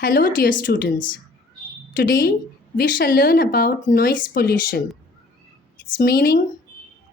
Hello, dear students. Today we shall learn about noise pollution, its meaning,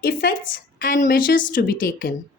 effects, and measures to be taken.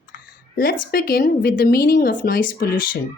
Let's begin with the meaning of noise pollution.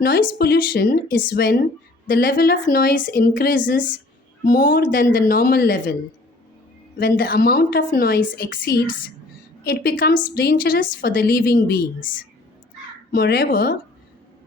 Noise pollution is when the level of noise increases more than the normal level. When the amount of noise exceeds, it becomes dangerous for the living beings. Moreover,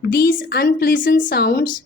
these unpleasant sounds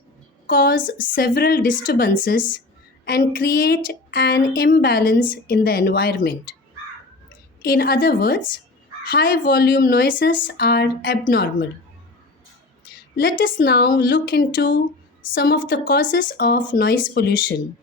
cause several disturbances and create an imbalance in the environment. In other words, high volume noises are abnormal. Let us now look into some of the causes of noise pollution.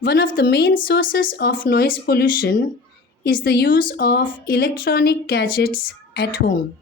One of the main sources of noise pollution is the use of electronic gadgets at home,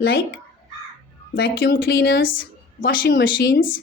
like vacuum cleaners, washing machines,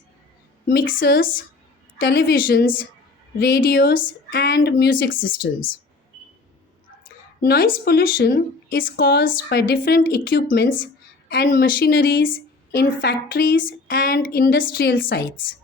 mixers, televisions, radios, and music systems. Noise pollution is caused by different equipments and machineries in factories and industrial sites.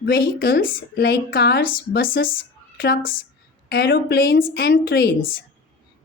Vehicles like cars, buses, trucks, aeroplanes, and trains.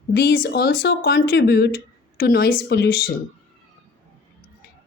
These also contribute to noise pollution.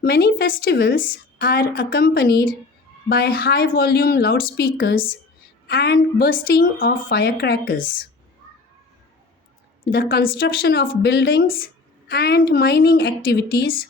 Many festivals are accompanied by high volume loudspeakers and bursting of firecrackers. The construction of buildings and mining activities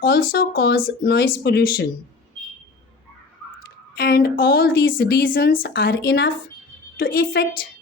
also cause noise pollution. And all these reasons are enough to affect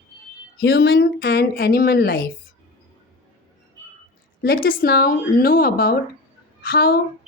human and animal life. Let us now know about how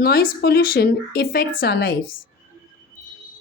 noise pollution affects our lives.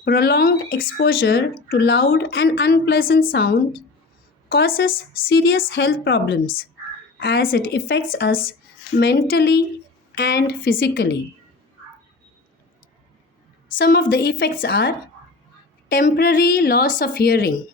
Prolonged exposure to loud and unpleasant sound causes serious health problems as it affects us mentally and physically. Some of the effects are temporary loss of hearing.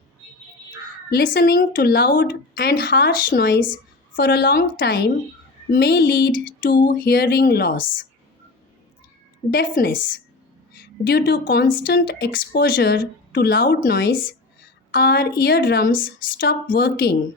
Listening to loud and harsh noise for a long time may lead to hearing loss. Deafness. Due to constant exposure to loud noise, our eardrums stop working,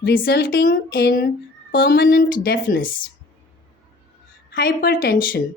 resulting in permanent deafness. Hypertension.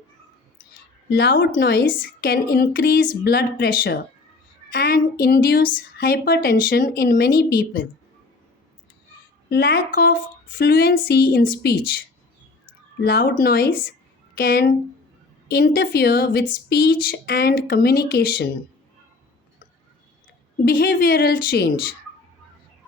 Loud noise can increase blood pressure and induce hypertension in many people. Lack of fluency in speech. Loud noise can interfere with speech and communication. Behavioral change.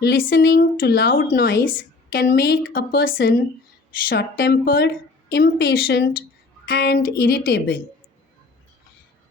Listening to loud noise can make a person short tempered, impatient, and irritable.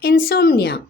Insomnia.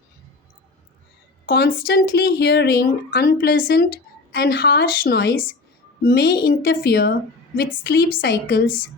Constantly hearing unpleasant and harsh noise may interfere with sleep cycles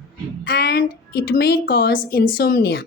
and it may cause insomnia.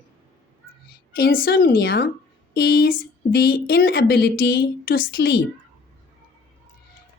Insomnia is the inability to sleep.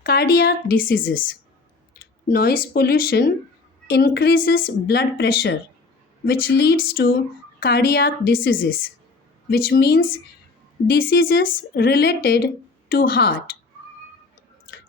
Cardiac diseases. Noise pollution increases blood pressure, which leads to cardiac diseases, which means diseases related to heart.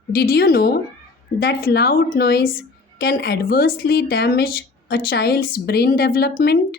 Did you know that loud noise can adversely damage a child's brain development?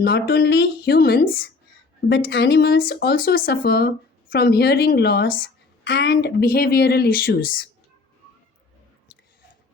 Not only humans, but animals also suffer from hearing loss and behavioral issues.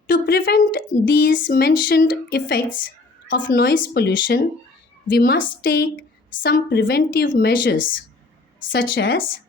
To prevent these mentioned effects of noise pollution, we must take some preventive measures, such as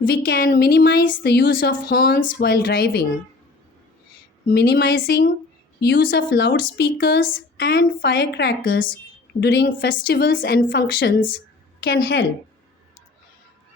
we can minimize the use of horns while driving. Minimizing use of loudspeakers and firecrackers during festivals and functions can help.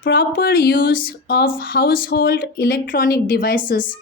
Proper use of household electronic devices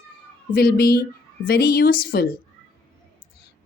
will be very useful.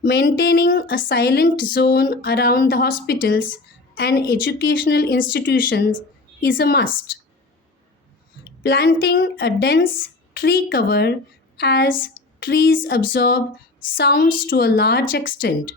Maintaining a silent zone around the hospitals and educational institutions is a must. Planting a dense tree cover as trees absorb sounds to a large extent.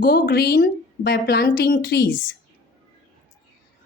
Go green by planting trees.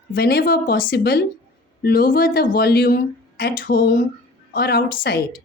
Whenever possible, lower the volume at home or outside.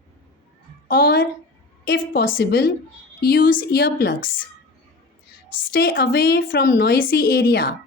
Or, if possible, use earplugs. Stay away from noisy area.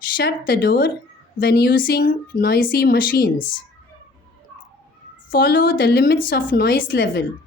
Shut the door when using noisy machines. Follow the limits of noise level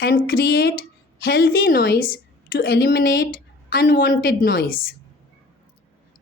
and create healthy noise to eliminate unwanted noise.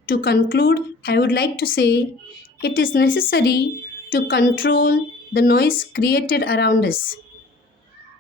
To conclude, I would like to say it is necessary to control the noise created around us.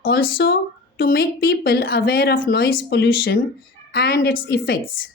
Also, to make people aware of noise pollution and its effects.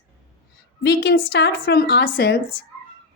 We can start from ourselves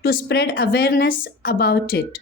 to spread awareness about it.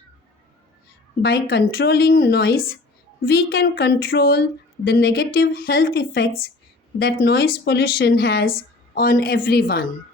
By controlling noise, we can control the negative health effects that noise pollution has on everyone.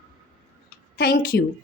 Thank you.